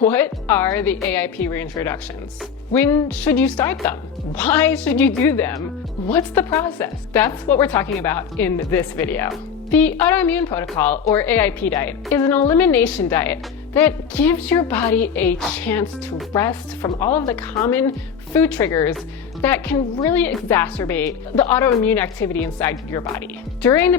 What are the AIP reintroductions? When should you start them? Why should you do them? What's the process? That's what we're talking about in this video. The Autoimmune Protocol, or AIP Diet, is an elimination diet that gives your body a chance to rest from all of the common food triggers that can really exacerbate the autoimmune activity inside your body. During the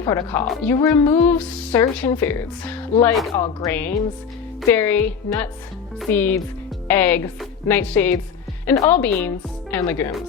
protocol, you remove certain foods like all grains, dairy, nuts, seeds, eggs, nightshades, and all beans and legumes,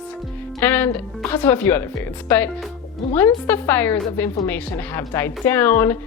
and also a few other foods. But once the fires of inflammation have died down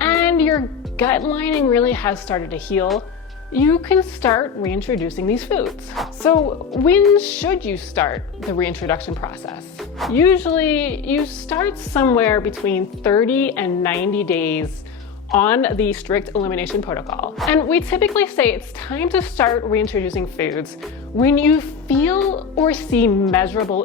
and your gut lining really has started to heal, you can start reintroducing these foods. So when should you start the reintroduction process? Usually you start somewhere between 30 and 90 days on the strict elimination protocol. And we typically say it's time to start reintroducing foods when you feel or see measurable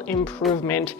improvement.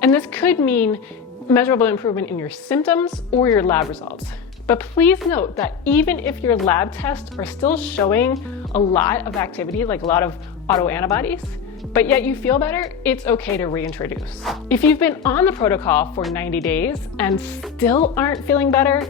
And this could mean measurable improvement in your symptoms or your lab results. But please note that even if your lab tests are still showing a lot of activity, like a lot of autoantibodies, but yet you feel better, it's okay to reintroduce. If you've been on the protocol for 90 days and still aren't feeling better,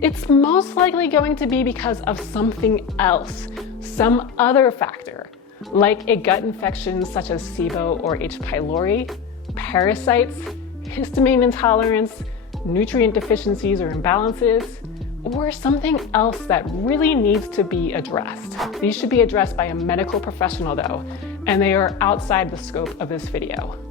it's most likely going to be because of something else, some other factor, like a gut infection such as SIBO or H. pylori, parasites, histamine intolerance, nutrient deficiencies or imbalances, or something else that really needs to be addressed. These should be addressed by a medical professional though, and they are outside the scope of this video.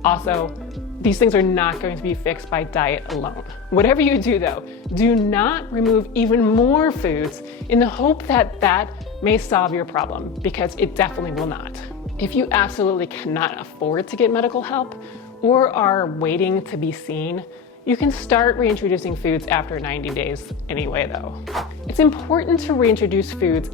Also, these things are not going to be fixed by diet alone. Whatever you do though, do not remove even more foods in the hope that that may solve your problem, because it definitely will not. If you absolutely cannot afford to get medical help or are waiting to be seen, you can start reintroducing foods after 90 days anyway though. It's important to reintroduce foods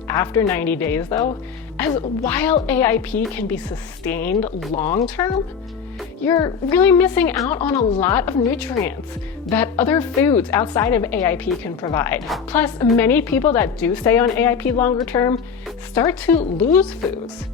after 90 days though, as while AIP can be sustained long-term, you're really missing out on a lot of nutrients that other foods outside of AIP can provide. Plus, many people that do stay on AIP longer term start to lose foods.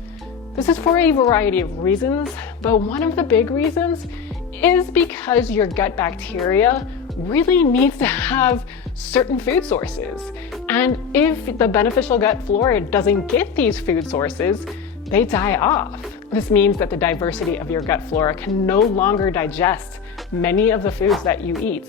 This is for a variety of reasons, but one of the big reasons is because your gut bacteria really needs to have certain food sources. And if the beneficial gut flora doesn't get these food sources, they die off. This means that the diversity of your gut flora can no longer digest many of the foods that you eat.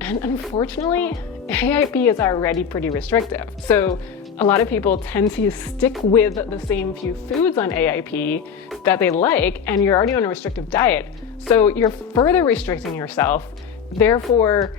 And unfortunately, AIP is already pretty restrictive. So a lot of people tend to stick with the same few foods on AIP that they like, and you're already on a restrictive diet. So you're further restricting yourself. Therefore,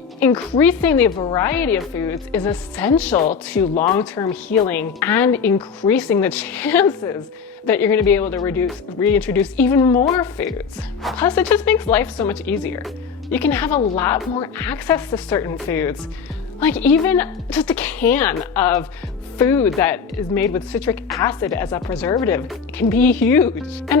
increasing the variety of foods is essential to long-term healing and increasing the chances that you're going to be able to reintroduce even more foods. Plus, it just makes life so much easier. You can have a lot more access to certain foods. Like even just a can of food that is made with citric acid as a preservative can be huge. And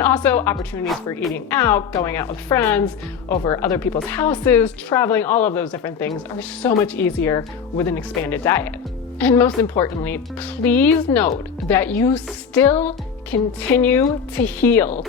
also opportunities for eating out, going out with friends, over other people's houses, traveling, all of those different things are so much easier with an expanded diet. And most importantly, please note that you still continue to heal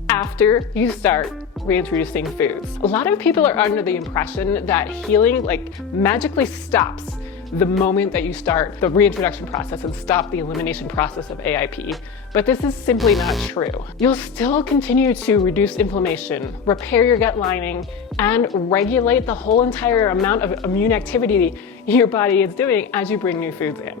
after you start reintroducing foods. A lot of people are under the impression that healing magically stops the moment that you start the reintroduction process and stop the elimination process of AIP, but this is simply not true. You'll still continue to reduce inflammation, repair your gut lining, and regulate the whole entire amount of immune activity your body is doing as you bring new foods in.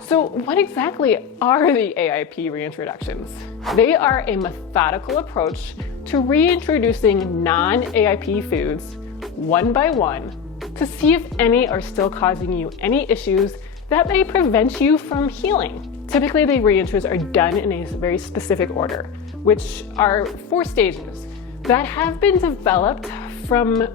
So what exactly are the AIP reintroductions? They are a methodical approach to reintroducing non-AIP foods one by one to see if any are still causing you any issues that may prevent you from healing. Typically, the reintros are done in a very specific order, which are 4 stages that have been developed from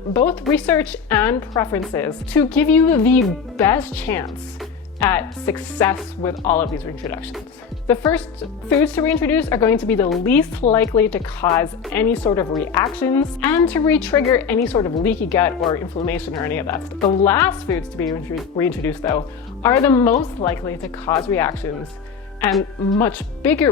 both research and preferences to give you the best chance at success with all of these reintroductions. The first foods to reintroduce are going to be the least likely to cause any sort of reactions and to re-trigger any sort of leaky gut or inflammation or any of that stuff. The last foods to be reintroduced though are the most likely to cause reactions and much bigger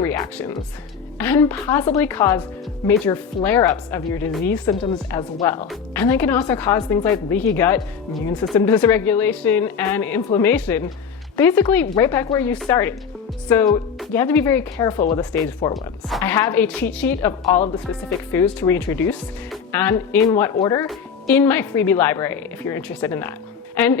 reactions, and possibly cause major flare-ups of your disease symptoms as well. And they can also cause things like leaky gut, immune system dysregulation, and inflammation, basically right back where you started. So you have to be very careful with the stage 4 ones. I have a cheat sheet of all of the specific foods to reintroduce and in what order in my freebie library if you're interested in that. And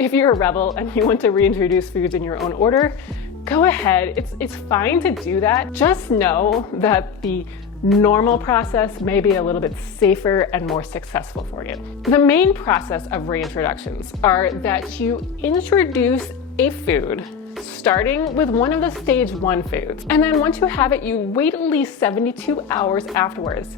if you're a rebel and you want to reintroduce foods in your own order, go ahead. It's fine to do that. Just know that the normal process may be a little bit safer and more successful for you. The main process of reintroductions are that you introduce a food starting with one of the stage 1 foods. And then once you have it, you wait at least 72 hours afterwards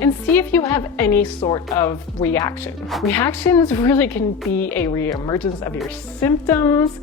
and see if you have any sort of reaction. Reactions really can be a reemergence of your symptoms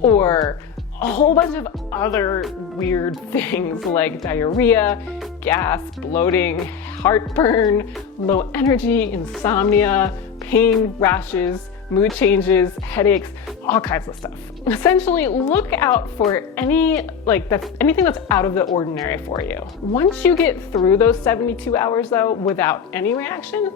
or a whole bunch of other weird things like diarrhea, gas, bloating, heartburn, low energy, insomnia, pain, rashes, mood changes, headaches, all kinds of stuff. Essentially, look out for anything that's out of the ordinary for you. Once you get through those 72 hours though, without any reaction,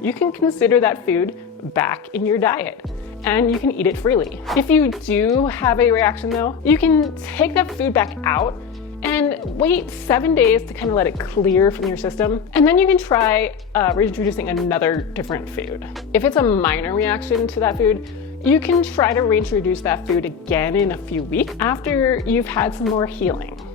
you can consider that food back in your diet and you can eat it freely. If you do have a reaction though, you can take that food back out and wait 7 days to kind of let it clear from your system. And then you can try reintroducing another different food. If it's a minor reaction to that food, you can try to reintroduce that food again in a few weeks after you've had some more healing.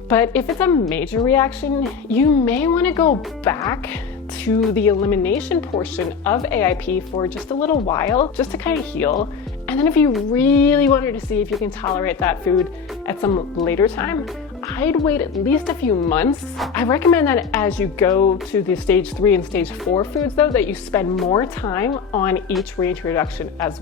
But if it's a major reaction, you may want to go back to the elimination portion of AIP for just a little while, just to kind of heal. And then if you really wanted to see if you can tolerate that food at some later time, I'd wait at least a few months. I recommend that as you go to the stage 3 and stage 4 foods though, that you spend more time on each reintroduction as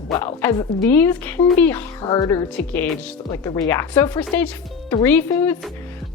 well, as these can be harder to gauge like the react. So for stage 3 foods,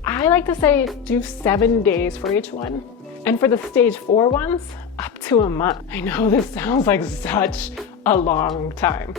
I like to say do 7 days for each one. And for the stage 4 ones, up to a month. I know this sounds like such a long time,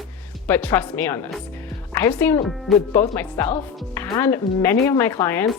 but trust me on this. I've seen with both myself and many of my clients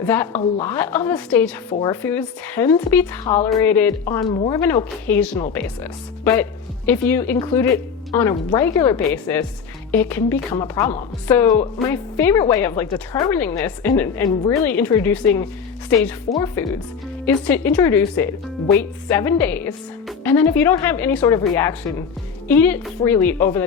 that a lot of the stage 4 foods tend to be tolerated on more of an occasional basis. But if you include it on a regular basis, it can become a problem. So my favorite way of determining this and really introducing stage 4 foods is to introduce it, wait 7 days, and then if you don't have any sort of reaction, eat it freely over the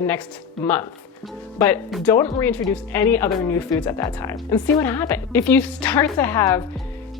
next month. But don't reintroduce any other new foods at that time and see what happens. If you start to have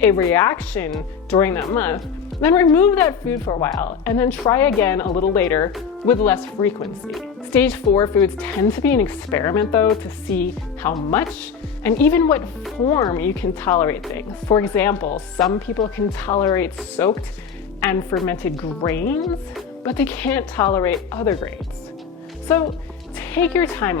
a reaction during that month, then remove that food for a while and then try again a little later with less frequency. Stage 4 foods tend to be an experiment though to see how much and even what form you can tolerate things. For example, some people can tolerate soaked and fermented grains, but they can't tolerate other grains. So take your time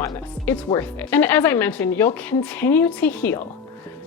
on this, it's worth it. And as I mentioned, you'll continue to heal.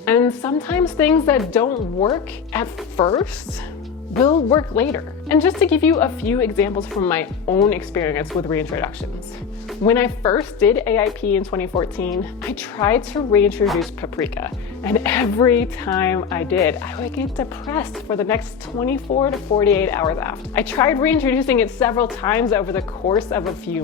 And sometimes things that don't work at first will work later. And just to give you a few examples from my own experience with reintroductions. When I first did AIP in 2014, I tried to reintroduce paprika. And every time I did, I would get depressed for the next 24 to 48 hours after. I tried reintroducing it several times over the course of a few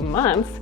months,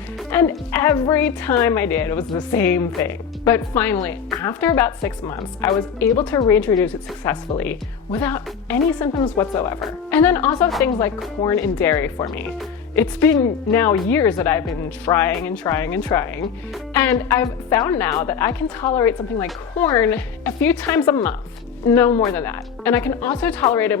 and every time I did, it was the same thing. But finally, after about 6 months, I was able to reintroduce it successfully without any symptoms whatsoever. And then also things like corn and dairy for me. It's been now years that I've been trying, and I've found now that I can tolerate something like corn a few times a month. No more than that. And I can also tolerate it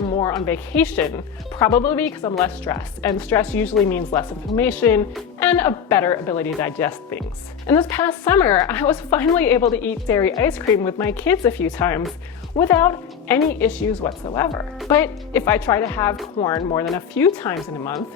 more on vacation, probably because I'm less stressed. And stress usually means less inflammation and a better ability to digest things. And this past summer, I was finally able to eat dairy ice cream with my kids a few times without any issues whatsoever. But if I try to have corn more than a few times in a month,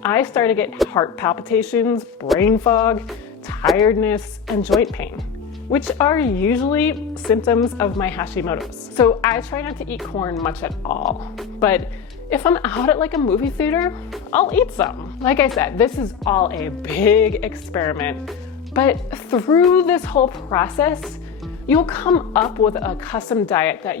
I start to get heart palpitations, brain fog, tiredness, and joint pain, which are usually symptoms of my Hashimoto's. So I try not to eat corn much at all. But if I'm out at a movie theater, I'll eat some. Like I said, this is all a big experiment. But through this whole process, you'll come up with a custom diet that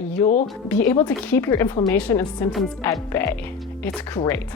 you'll be able to keep your inflammation and symptoms at bay. It's great.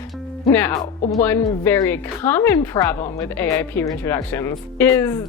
Now, one very common problem with AIP reintroductions is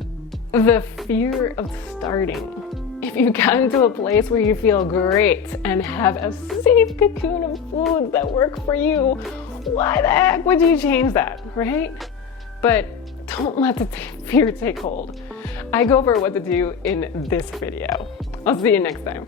the fear of starting. If you've gotten to a place where you feel great and have a safe cocoon of foods that work for you, why the heck would you change that, right? But don't let the fear take hold. I go over what to do in this video. I'll see you next time.